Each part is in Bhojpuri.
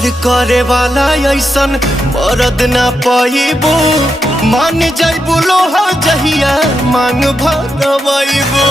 प्यार करे वाला ऐसन मरद ना पाइबो। मान जाइबो लोहा जहिया मांग भरवाइबो।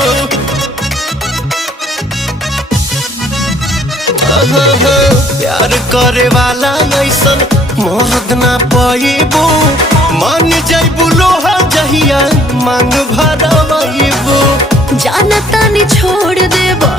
प्यार करे वाला ऐसन मरद ना पाइबो। मान जाइबो लोहा जहिया मांग भरवाइबो। जानता नहीं छोड़ देबो